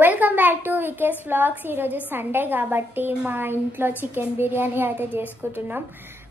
Welcome back to Vikas vlogs. ఈరోజు Sunday కాబట్టి మా ఇంట్లో చికెన్ బిర్యానీ అయితే చేసుకుంటున్నాం.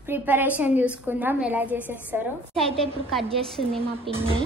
ప్రిపరేషన్ చూసుకుందాం ఎలా చేసేస్తారో. అయితే ఇప్పుడు కట్ చేస్తుంది మా పిన్ని.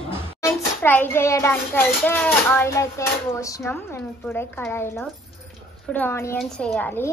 ఫ్రై చేయడానికి అయితే ఆయిల్ అయితే పోసినాం మేము ఇప్పుడే కడాయిలో. ఇప్పుడు ఆనియన్స్ వేయాలి.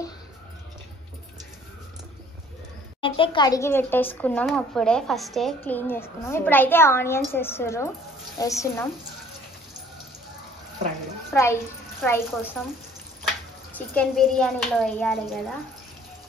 అయితే కడిగి పెట్టేసుకున్నాం అప్పుడే, ఫస్టే క్లీన్ చేసుకున్నాం. ఇప్పుడైతే ఆనియన్స్ వేస్తున్నాం ఫ్రై కోసం. చికెన్ బిర్యానీలో వేయాలి కదా,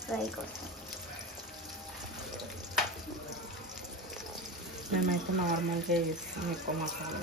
ఫ్రై కోసం. మేమైతే నార్మల్గా వేస్తాం, ఎక్కువ మసాలా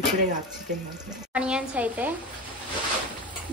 ఇప్పుడే కాదు చికెన్. ఆనియన్స్ అయితే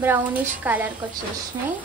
బ్రౌనిష్ కలర్కి వచ్చేసినాయి.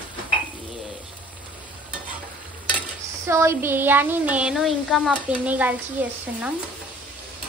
సో ఈ బిర్యానీ నేను ఇంకా మా పిన్ని కలిసి చేస్తున్నాం,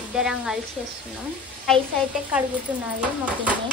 ఇద్దరం కలిసి చేస్తున్నాం. రైస్ అయితే కడుగుతున్నది మా పిన్ని,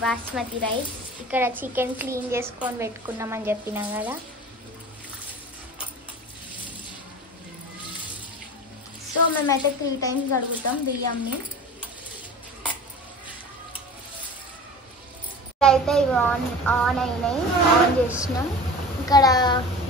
బాస్మతి రైస్. ఇక్కడ చికెన్ క్లీన్ చేసుకొని పెట్టుకున్నామని చెప్పినాం కదా. సో మేమైతే 3 times కడుగుతాం బియ్యంని. అయితే ఇవి ఆన్ అయినాయి, ఆన్ చేసినాం. ఇక్కడ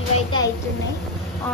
ఇవైతే అవుతున్నాయి.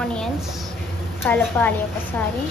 ఆనియన్స్ కలపాలి ఒకసారి.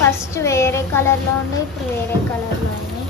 ఫస్ట్ వేరే కలర్లో ఉండే, ఇప్పుడు వేరే కలర్లో ఉంది.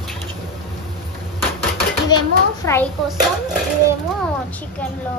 ఇవేమో ఫ్రై కోసం, ఇవేమో చికెన్లో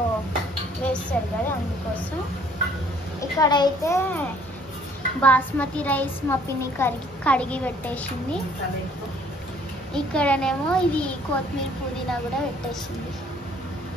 వేస్తారు కదా అందుకోసం. ఇక్కడైతే బాస్మతి రైస్ మా పిన్ని కడిగి పెట్టేసింది. ఇక్కడనేమో ఇది కొత్తిమీర పుదీనా కూడా పెట్టేసింది.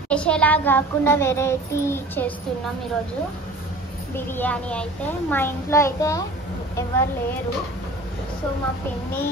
స్పెషల్గా కాకుండా వెరైటీ చేస్తున్నాం ఈరోజు బిర్యానీ. అయితే మా ఇంట్లో అయితే ఎవరు లేరు. సో మా పిన్ని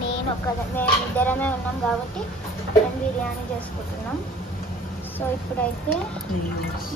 నేను ఇద్దరమే ఉన్నాం కాబట్టి మేము బిర్యానీ చేసుకుంటున్నాం. సో ఇప్పుడైతే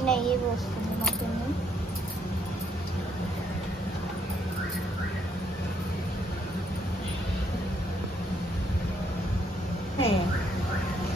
నెయ్యి పోస్తుంది మా పిన్ని.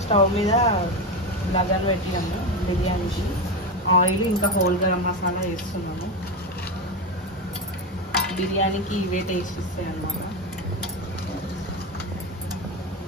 స్టవ్ మీద బగారు పెట్టినాము బిర్యానీకి. ఆయిల్ ఇంకా హోల్ గరం మసాలా వేస్తున్నాము. బిర్యానీకి ఇవే టేస్ట్ ఇస్తాయి అన్నమాట.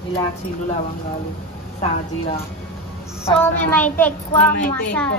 ఇలాచీలు, లవంగాలు, సాజీరా. సో మేమైతే ఎక్కువ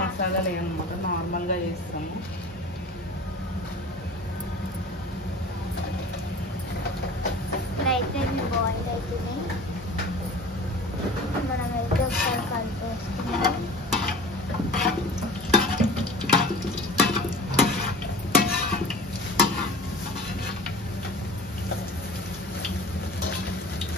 మసాలా లేదన్నమాట, నార్మల్గా చేస్తాము. ఇప్పుడైతే బాయిల్ అవుతుంది. మనం అయితే ఒకసారి కలిపేస్తున్నాం.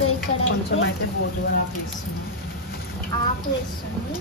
సో ఇక్కడ కొంచెం అయితే గోధుమ ఆకు వేస్తుంది.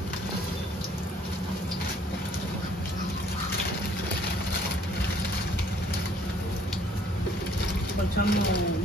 కొంచెం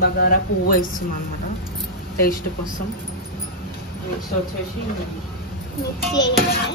బగారా పువ్వు వేస్తున్నాం అనమాట టేస్ట్ కోసం. నెక్స్ట్ వచ్చేసి మిక్సీ వేయడమే.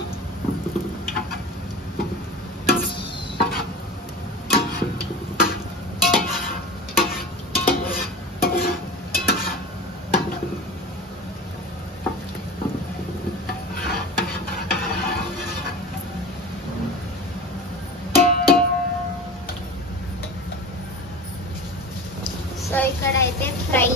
సో ఇక్కడ అయితే ఫ్రై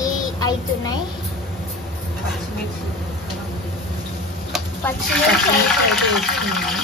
అవుతున్నాయి. పచ్చిమిర్చి అయితే వేస్తున్నాము.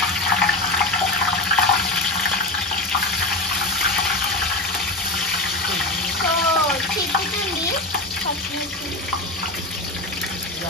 సో చిక్కుతుంది పచ్చిమిర్చి. సో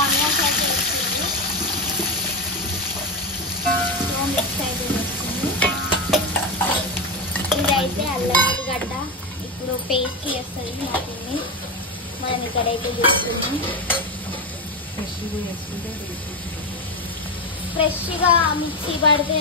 ఆనియన్స్ అయితే వేస్తుంది. సో మిక్స్ అయితే వేస్తుంది. ఇదైతే అల్లం ఎల్లిగడ్డ ఇప్పుడు పేస్ట్ చేస్తుంది మా పిన్ని. మనం ఇక్కడైతే చూస్తున్నాం. ఫ్రెష్గా మిక్సీ పడితే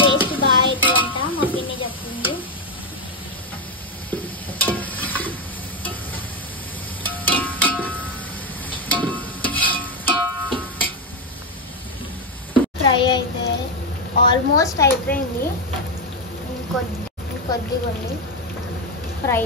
టేస్ట్ బాగా అవుతుందంట మా పిన్ని చెప్తుంది. ఫ్రై అయితే ఆల్మోస్ట్ అయిపోయింది. కొద్దిగా ఉంది ఫ్రై.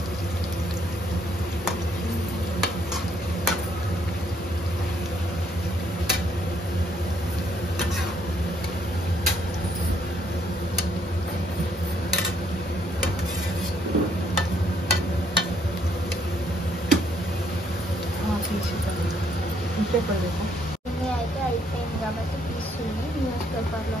కాబట్టి తీస్తుంది న్యూస్ పేపర్లో.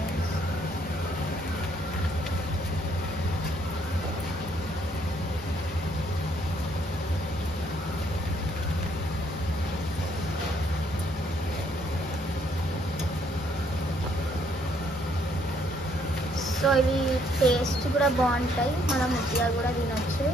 సో ఇవి టేస్ట్ కూడా బాగుంటాయి, మనం ముద్దుగా కూడా తినొచ్చు.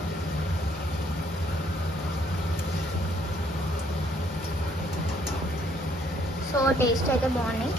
సో టేస్ట్ అయితే బాగున్నాయి.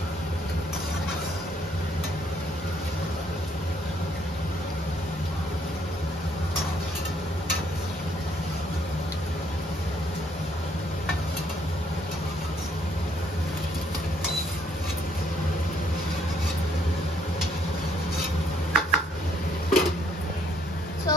సో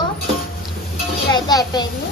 ఇదైతే అయిపోయింది.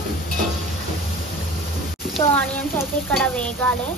సో ఆనియన్స్ అయితే ఇక్కడ వేగాలి.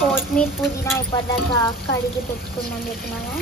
కొత్తిమీర పుదీనా ఇప్పటిదాకా కడిగి పెట్టుకుందాం చెప్పినాము.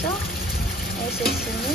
సో వేసేస్తుంది.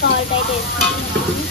సాల్ట్ అయితే వేసుకుంటున్నాము.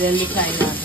జల్దీ ఫ్రై కాదు.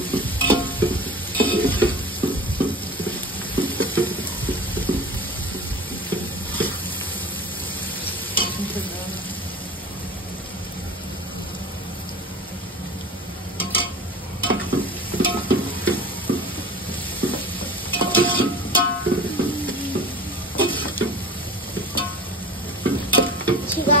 మంచిగా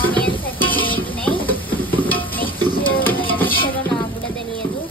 ఆనియన్స్ అయితే వేగినాయి. నెక్స్ట్ ఏమిస్తారో నాకు కూడా తెలియదు.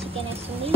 చికెన్ వేస్తుంది.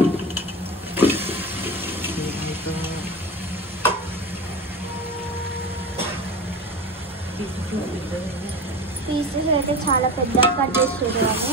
పీసెస్ అయితే చాలా పెద్దగా కట్ చేస్తుంది అని.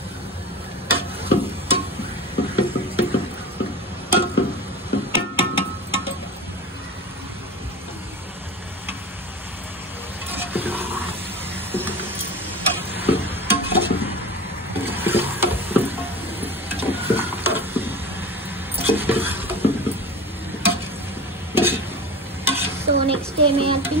సో నెక్స్ట్ ఏమేయాలి?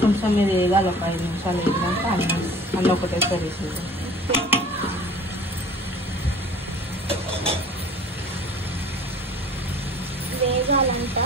కొంచెం ఇది వేగాలి. ఒక 5 నిమిషాలు వేగినాక అన్నీ ఒకటేసారి వేసేది. వేగాలంట.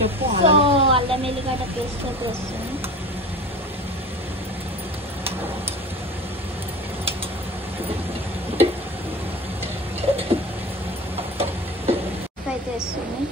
చెప్పు. సో అల్లం వెల్లిగడ్డ పేస్ట్ అయితే వస్తుంది. అయితే వేస్తుంది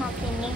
మాకు ఎన్ని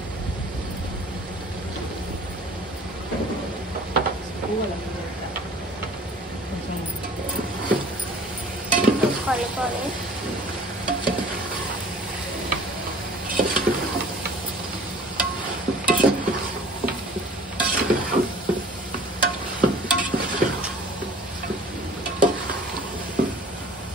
కలుపుకోవాలి.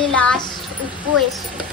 మళ్ళీ లాస్ట్ ఉప్పు వేస్తుంది.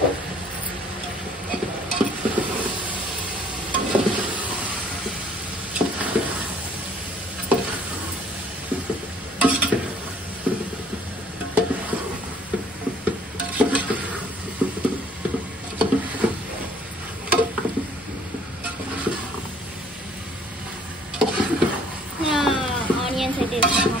ఆనియన్స్ అయితే వేసుకున్నాం.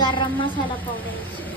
గరం మసాలా పౌడర్ వేస్తుంది.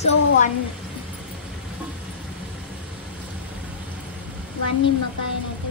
సో వన్ నిమ్మకాయనైతే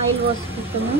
ఆయిల్ పోసుకుంటాము.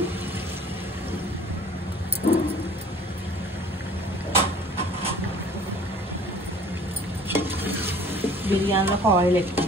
బిర్యానీలకు ఆయిల్ ఎక్కువ,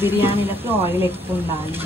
బిర్యానీలకు ఆయిల్ ఎక్కువ ఉండాలి,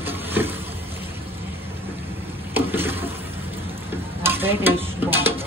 అప్పుడే టేస్ట్ బాగుంటుంది.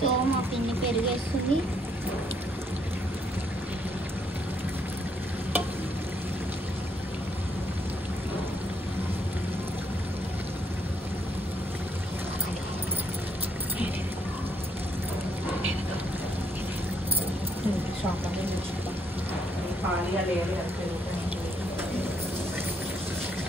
సో మా పిన్ని పెరిగేస్తుంది.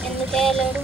ఎందుకు వేయలేడు?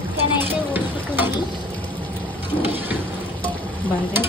చికెన్ అయితే ఉడుకుతుంది. బందే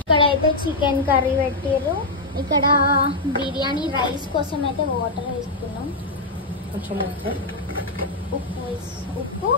ఇక్కడైతే చికెన్ కర్రీ పెట్టారు. ఇక్కడ బిర్యానీ రైస్ కోసం అయితే వాటర్ వేసుకున్నాం. కొంచెం ఉప్పు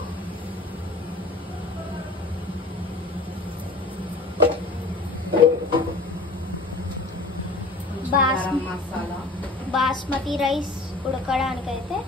బాస్మతి రైస్ ఉడకడానికైతే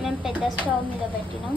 మేము పెద్ద స్టవ్ మీద పెట్టినాం.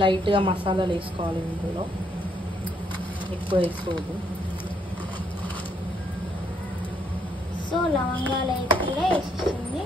లైట్గా మసాలాలు వేసుకోవాలి, ఇందులో ఎక్కువ వేసుకోవద్దు. సో లవంగాలు అయితే కూడా వేసేస్తుంది.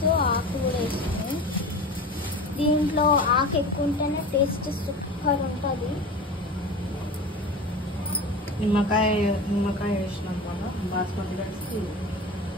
సో ఆకు కూడా వేస్తుంది. దీంట్లో ఆకు ఎక్కువ ఉంటేనే టేస్ట్ సూపర్ ఉంటుంది. నిమ్మకాయ వేసినాం కదా, బాస్మతి రైస్కి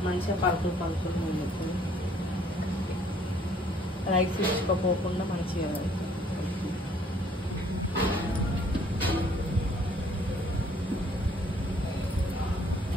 మంచిగా పలుకులు మిగులుతుంది. రైస్ ఇచ్చుకోపోకుండా మంచిగా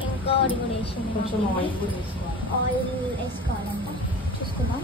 ఇంకా అది కూడా వేసింది. కొంచెం ఆయిల్ కూడా వేసుకోవాలి. ఆయిల్ వేసుకోవాలంట, చూసుకుందాం.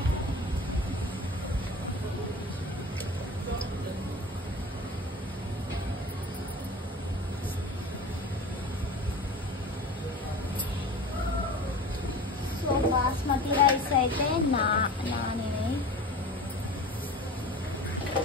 అయితే నానినాయి.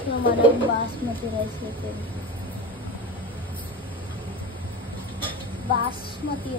సో మనం బాస్మతి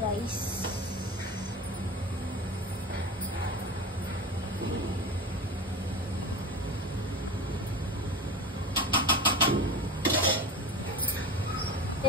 రైస్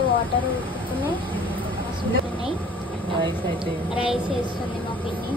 వాటర్ ఉడుకుతున్నాయి. రైస్ వేస్తుంది మా పిన్ని.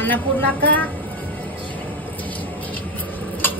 అన్నపూర్ణక్క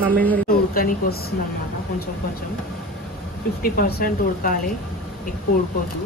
మమ్మీ ఉడకనికి వస్తుంది అనమాట. కొంచెం 50% ఉడకాలి, ఎక్కువ ఉడకొద్దు.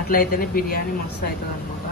అట్లయితేనే బిర్యానీ మస్తు అవుతుంది అనమాట.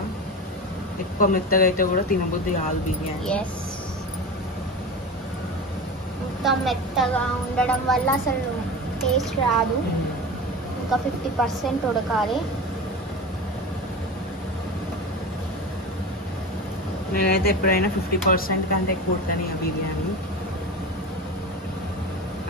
ఎక్కువ మెత్తగా అయితే కూడా తినబుద్ధి కాదు బిర్యానీ. మొత్తం మెత్తగా ఉండడం వల్ల అసలు టేస్ట్ రాదు. ఇంకా 50% ఉడకాలి. నేనైతే ఎప్పుడైనా 50% కంటే ఎక్కువ ఉడకని ఆ బిర్యానీ.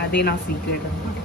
అది నా సీక్రెట్ అన్నమాట.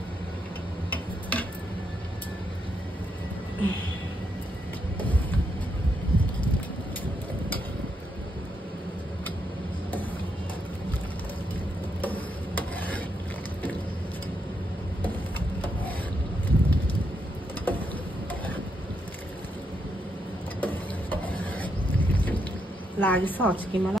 లాగిస్తా వచ్చి మళ్ళీ.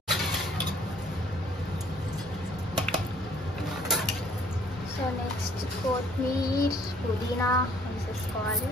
సో నెక్స్ట్ కొత్తిమీర, పుదీనా వేసేసుకోవాలి.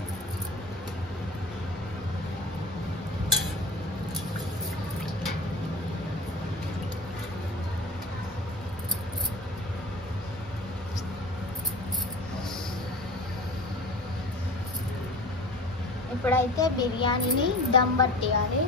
ఇప్పుడైతే బిర్యానీని దమ్ పట్టేయాలి.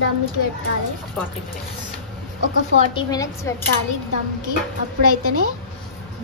దమ్కి పెట్టాలి. 40 minutes. ఒక 40 minutes పెట్టాలి దమ్కి. అప్పుడైతేనే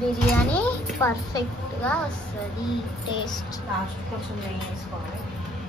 బిర్యానీ పర్ఫెక్ట్గా వస్తుంది టేస్ట్. లాస్ట్ కొంచెం నెయ్యి వేసుకోవాలి.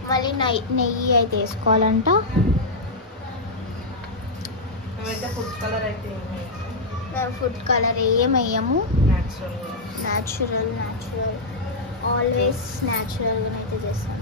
మళ్ళీ నెయ్యి అయితే వేసుకోవాలంట. మేమైతే ఫుడ్ కలర్ అయితే మేము ఫుడ్ కలర్ ఏం వేయము. న్యాచురల్ ఆల్వేస్ న్యాచురల్గా అయితే చేస్తాను.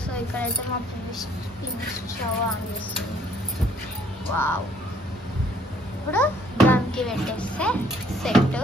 సో ఇక్కడైతే మా పిన్ని స్టవ్ ఆన్ చేస్తుంది. వావ్, ఇప్పుడు దమ్కి పెట్టేస్తే సెట్.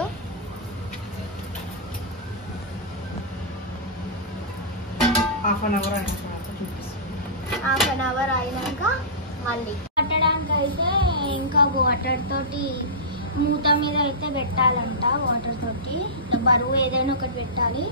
హాఫ్ అన్ అవర్ అయినాక మళ్ళీ పట్టడానికి అయితే ఇంకా వాటర్ తోటి మూత మీద అయితే పెట్టాలంట. వాటర్ తోటి బరువు ఏదైనా ఒకటి పెట్టాలి.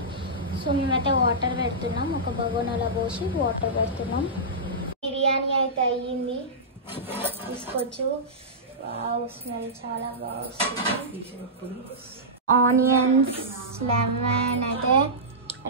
సో మేమైతే వాటర్ పెడుతున్నాం. ఒక బగోనాలో పోసి వాటర్ పెడుతున్నాం. బిర్యానీ అయితే అయ్యింది. తీసుకోవచ్చు. స్మెల్ చాలా బాగా వస్తుంది. ఆనియన్స్, లెమన్ అయితే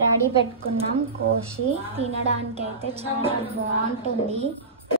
రెడీ పెట్టుకున్నాం. కోసి తినడానికి అయితే చాలా బాగుంటుంది.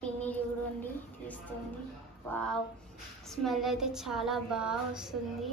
పిన్ని చూడండి తీస్తుంది. వావ్, స్మెల్ అయితే చాలా బాగా వస్తుంది.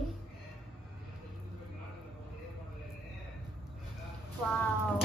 Wow,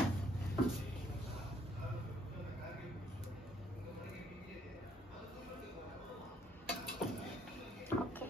okay.